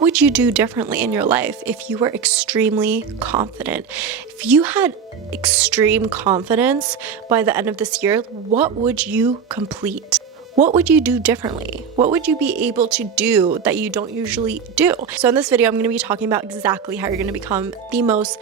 What would you do differently in your life if you were extremely confident? If you had extreme confidence by the end of this year, what would you complete? What would you do differently? What would you be able to do that you don't usually do? So in this video, I'm going to be talking about exactly how you're going to become the most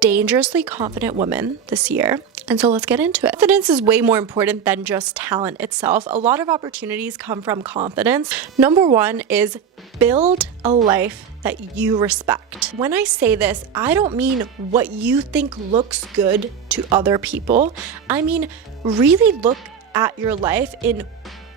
dangerously confident woman this year. And so let's get into it. Confidence is way more important than just talent itself. A lot of opportunities come from confidence. Number one is build a life that you respect. When I say this, I don't mean what you think looks good to other people. I mean, really look at your life in,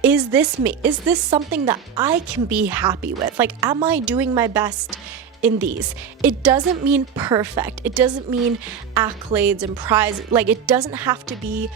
is this me? Is this something that I can be happy with? Like, am I doing my best in these? It doesn't mean perfect. It doesn't mean accolades and prizes. Like, it doesn't have to be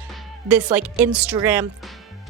this like Instagram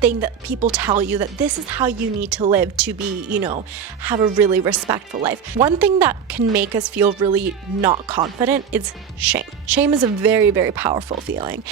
thing that people tell you that this is how you need to live to be, you know, have a really respectful life. One thing that can make us feel really not confident is shame. Shame is a very, very powerful feeling.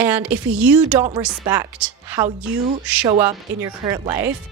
And if you don't respect how you show up in your current life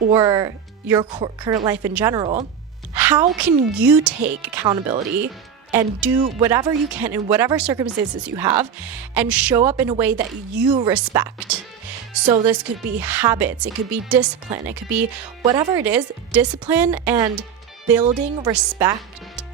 or your current life in general, how can you take accountability and do whatever you can in whatever circumstances you have and show up in a way that you respect? So this could be habits, it could be discipline, it could be whatever it is. Discipline and building respect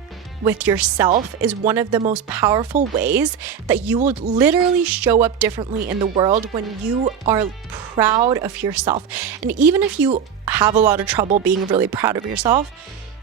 with yourself is one of the most powerful ways that you will literally show up differently in the world when you are proud of yourself. And even if you have a lot of trouble being really proud of yourself,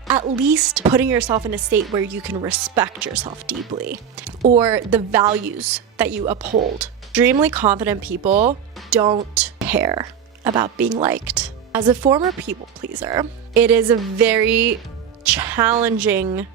at least putting yourself in a state where you can respect yourself deeply or the values that you uphold. Extremely confident people don't care about being liked. As a former people pleaser, it is a very challenging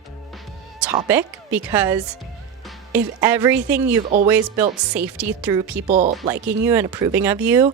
topic because if everything you've always built safety through people liking you and approving of you,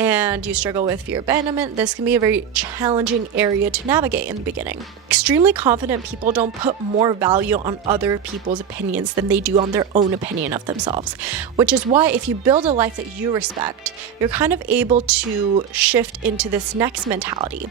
and you struggle with fear of abandonment, this can be a very challenging area to navigate in the beginning. Extremely confident people don't put more value on other people's opinions than they do on their own opinion of themselves, which is why if you build a life that you respect, you're kind of able to shift into this next mentality,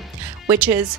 which is,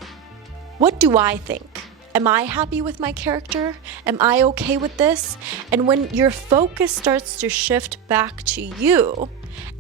what do I think? Am I happy with my character? Am I okay with this? And when your focus starts to shift back to you,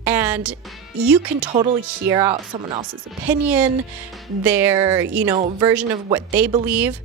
and you can totally hear out someone else's opinion, their, version of what they believe,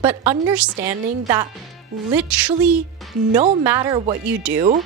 but understanding that literally no matter what you do,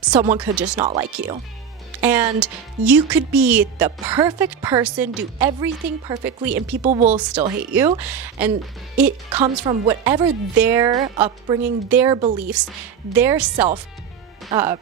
someone could just not like you. And you could be the perfect person, do everything perfectly, and people will still hate you. And it comes from whatever their upbringing, their beliefs, their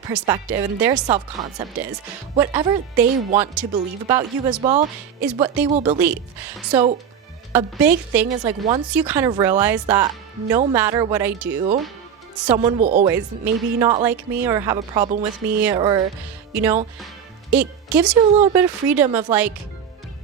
perspective and their self-concept is. Whatever they want to believe about you as well is what they will believe. So a big thing is, like, once you kind of realize that no matter what I do, someone will always maybe not like me or have a problem with me, or it gives you a little bit of freedom of like,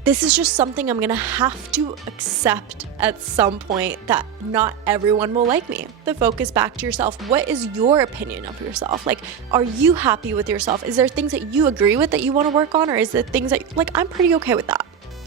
this is just something I'm gonna have to accept at some point, that not everyone will like me. The focus back to yourself. What is your opinion of yourself? Like, are you happy with yourself? Is there things that you agree with that you wanna work on? Or is there things that, like, I'm pretty okay with that?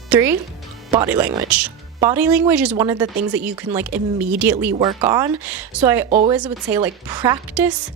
3, body language. Body language is one of the things that you can like immediately work on. So I always would say, like, practice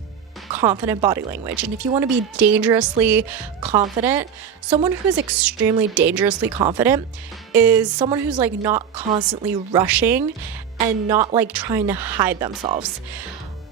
confident body language. And if you want to be dangerously confident, someone who is extremely dangerously confident is someone who's like not constantly rushing and not like trying to hide themselves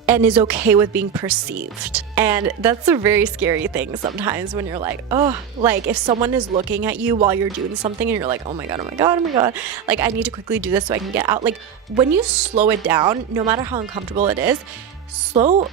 and is okay with being perceived. And that's a very scary thing sometimes when you're like, oh, like if someone is looking at you while you're doing something and you're like, oh my God, like I need to quickly do this so I can get out. Like, when you slow it down, no matter how uncomfortable it is, slow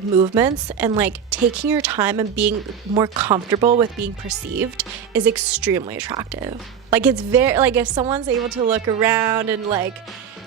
movements and like taking your time and being more comfortable with being perceived is extremely attractive. Like, it's very, like, if someone's able to look around and like,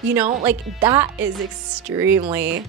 like, that is extremely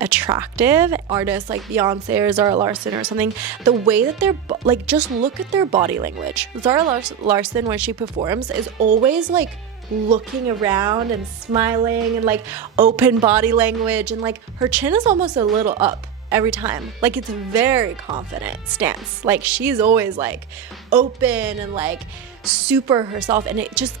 attractive. Artists like Beyonce or Zara Larsson or something, the way that they're like, just look at their body language. Zara Larsson, when she performs, is always like looking around and smiling and like open body language, and like her chin is almost a little up every time. Like, it's a very confident stance. Like, she's always like open and like super herself, and it just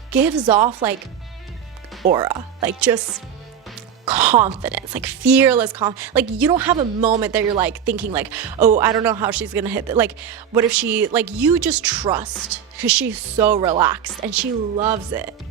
gives off like aura, like just confidence, like fearless like you don't have a moment that you're like thinking like, oh, I don't know how she's gonna hit it. Like what if she, like, you just trust because she's so relaxed and she loves it.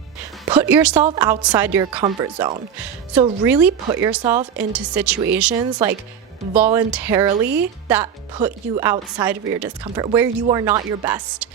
Put yourself outside your comfort zone. So really put yourself into situations like voluntarily that put you outside of your discomfort, where you are not your best.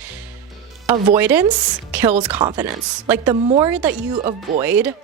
Avoidance kills confidence. Like the more that you avoid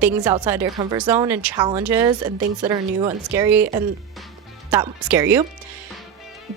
things outside your comfort zone and challenges and things that are new and scary and that scare you,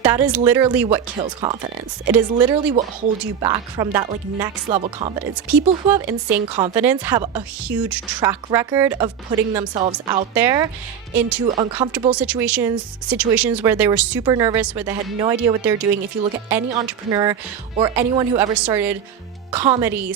that is literally what kills confidence. It is literally what holds you back from that like next level confidence. People who have insane confidence have a huge track record of putting themselves out there into uncomfortable situations where they were super nervous, where they had no idea what they're doing. If you look at any entrepreneur or anyone who ever started comedy,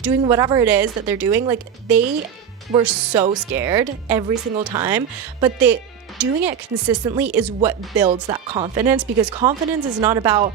doing whatever it is that they're doing, like they were so scared every single time, but doing it consistently is what builds that confidence, because confidence is not about,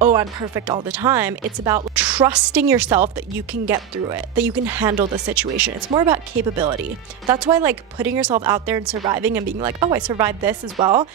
oh, I'm perfect all the time. It's about trusting yourself that you can get through it, that you can handle the situation. It's more about capability. That's why like putting yourself out there and surviving and being like, oh, I survived this as well,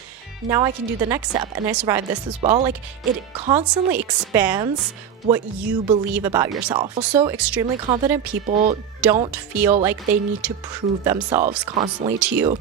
now I can do the next step, and I survived this as well. Like it constantly expands what you believe about yourself. Also, extremely confident people don't feel like they need to prove themselves constantly to you.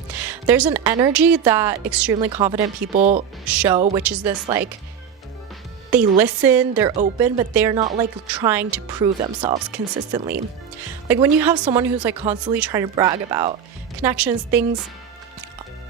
There's an energy that extremely confident people show, which is this like, they listen, they're open, but they're not like trying to prove themselves consistently. Like when you have someone who's like constantly trying to brag about connections, things,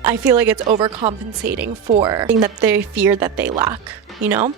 I feel like it's overcompensating for thing that they fear that they lack, you know?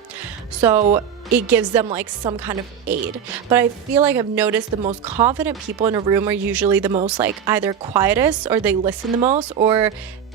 So it gives them like some kind of aid. But I feel like I've noticed the most confident people in a room are usually the most like either quietest, or they listen the most, or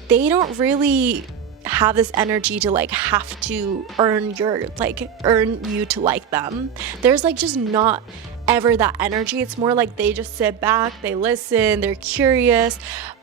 they don't really have this energy to like have to earn you to like them. There's like just not ever that energy. It's more like they just sit back, they listen, they're curious,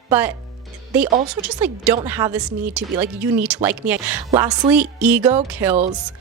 but they also just like don't have this need to be like, you need to like me. Lastly, ego kills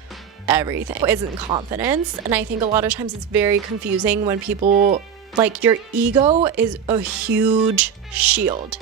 everything. Isn't confidence. And I think a lot of times it's very confusing when people, like, your ego is a huge shield.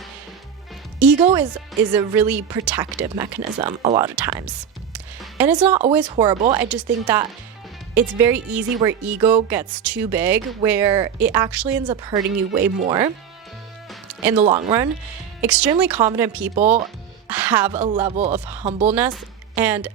Ego is a really protective mechanism a lot of times. And it's not always horrible. I just think that it's very easy where ego gets too big, where it actually ends up hurting you way more in the long run. Extremely confident people have a level of humbleness and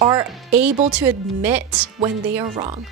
are able to admit when they are wrong.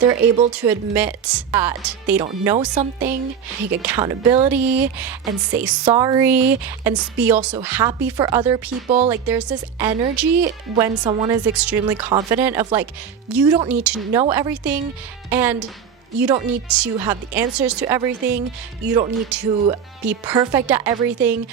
They're able to admit that they don't know something, take accountability and say sorry, and be also happy for other people. Like there's this energy when someone is extremely confident of like, you don't need to know everything, and you don't need to have the answers to everything. You don't need to be perfect at everything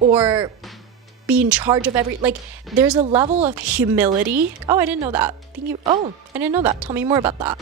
or be in charge of like there's a level of humility. Oh, I didn't know that. Thank you. Oh, I didn't know that. Tell me more about that.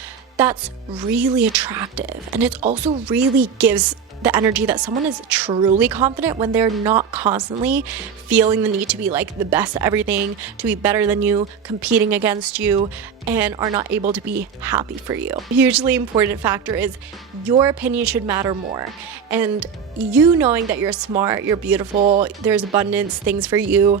That's really attractive. And it also really gives the energy that someone is truly confident when they're not constantly feeling the need to be like the best at everything, to be better than you, competing against you, and are not able to be happy for you. A hugely important factor is your opinion should matter more. And you knowing that you're smart, you're beautiful, there's abundance, things for you,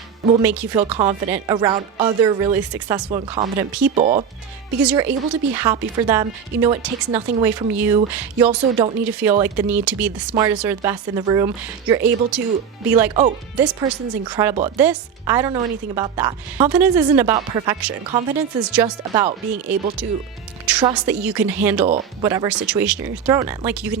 will make you feel confident around other really successful and confident people, because you're able to be happy for them. You know, it takes nothing away from you. You also don't need to feel like the need to be the smartest or the best in the room. You're able to be like, oh, this person's incredible at this. I don't know anything about that. Confidence isn't about perfection. Confidence is just about being able to trust that you can handle whatever situation you're thrown in. Like you can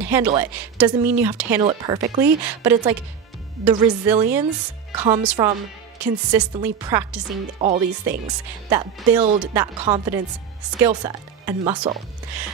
handle it. Doesn't mean you have to handle it perfectly, but it's like the resilience comes from consistently practicing all these things that build that confidence skill set and muscle.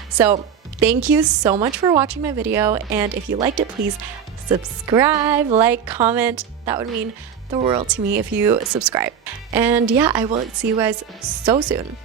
So thank you so much for watching my video, and if you liked it, please subscribe, like, comment. That would mean the world to me if you subscribe. And yeah, I will see you guys so soon.